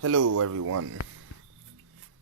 Hello everyone,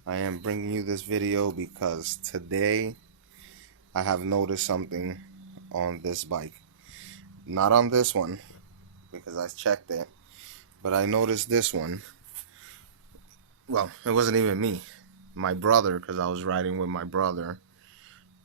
I am bringing you this video because today I have noticed something on this bike. Not on this one because I checked it, but I noticed this one. Well, it wasn't even me, my brother, because I was riding with my brother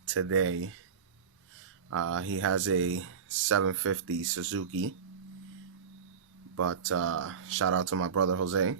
today. He has a 750 Suzuki, but shout out to my brother Jose.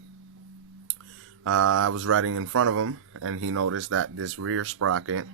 I was riding in front of him and he noticed that this rear sprocket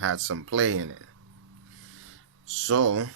had some play in it. So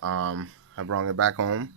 I brought it back home.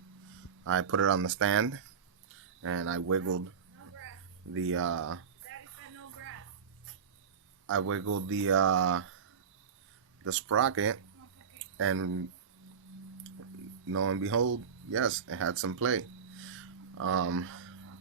I put it on the stand and I wiggled the the sprocket, and lo and behold, yes, it had some play.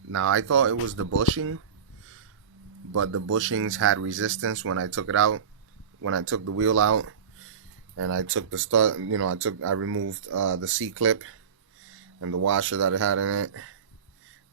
Now I thought it was the bushing, but the bushings had resistance when I took it out. When I took the wheel out and I took the stud, I removed the C-clip and the washer that it had in it,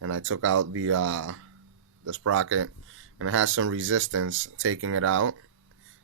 and I took out the sprocket, and it has some resistance taking it out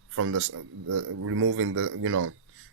from removing the, when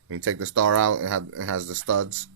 you take the star out, it has the studs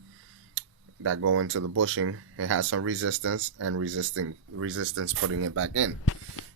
that go into the bushing. It has some resistance and resistance putting it back in.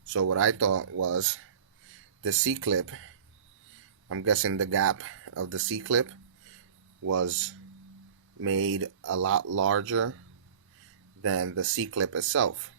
So what I thought was the C-clip, I'm guessing the gap of the C-clip was made a lot larger than the C-clip itself,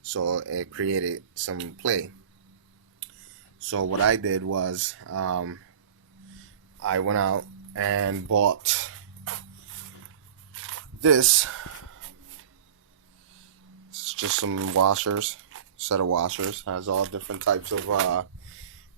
so it created some play. So what I did was I went out and bought this. It's just some washers, set of washers. Has all different types of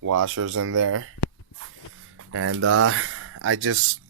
washers in there, and I just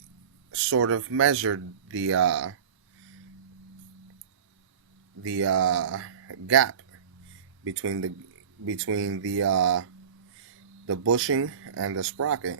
sort of measured the gap between the bushing and the sprocket.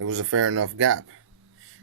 It was a fair enough gap,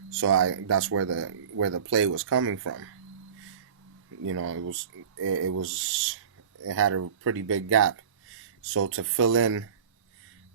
so that's where the play was coming from. It had a pretty big gap. So to fill in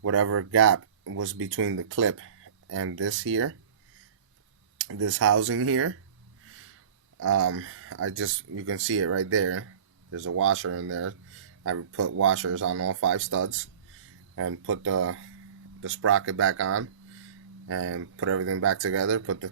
whatever gap was between the clip and this housing here, you can see it right there. There's a washer in there. I would put washers on all 5 studs and put the sprocket back on and put everything back together. Put the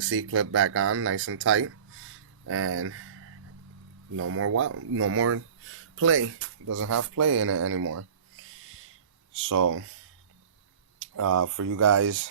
C-clip back on nice and tight, and no more play. It doesn't have play in it anymore. So for you guys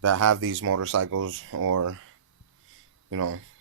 that have these motorcycles, or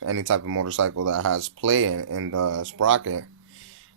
any type of motorcycle that has play in the sprocket,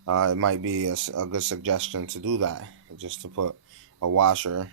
it might be a good suggestion to do that, just to put a washer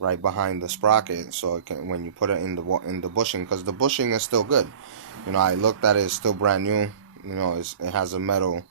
right behind the sprocket, so it can, when you put it in the bushing, because the bushing is still good. I looked at it, it's still brand new. It has a metal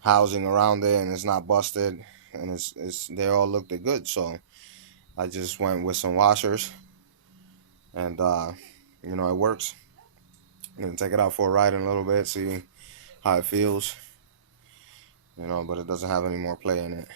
housing around it and it's not busted, and they all looked good. So I just went with some washers, and it works. I'm gonna take it out for a ride in a little bit, see how it feels. But it doesn't have any more play in it.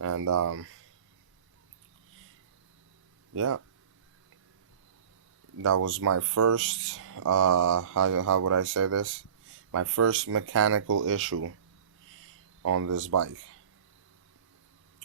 And yeah, that was my first how would I say this, my first mechanical issue on this bike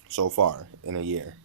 so far in a year.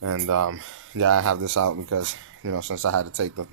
And yeah, I have this out because since I had to take the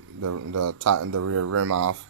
rear rim off,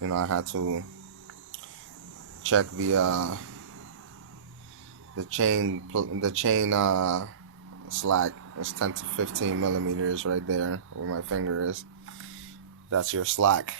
I had to check the chain slack. It's 10 to 15 millimeters right there where my finger is. That's your slack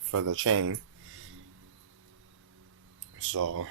for the chain. So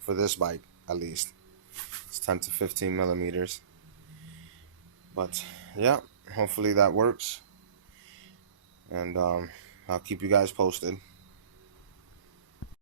for this bike, at least, it's 10 to 15 millimeters. But yeah, hopefully that works, and I'll keep you guys posted.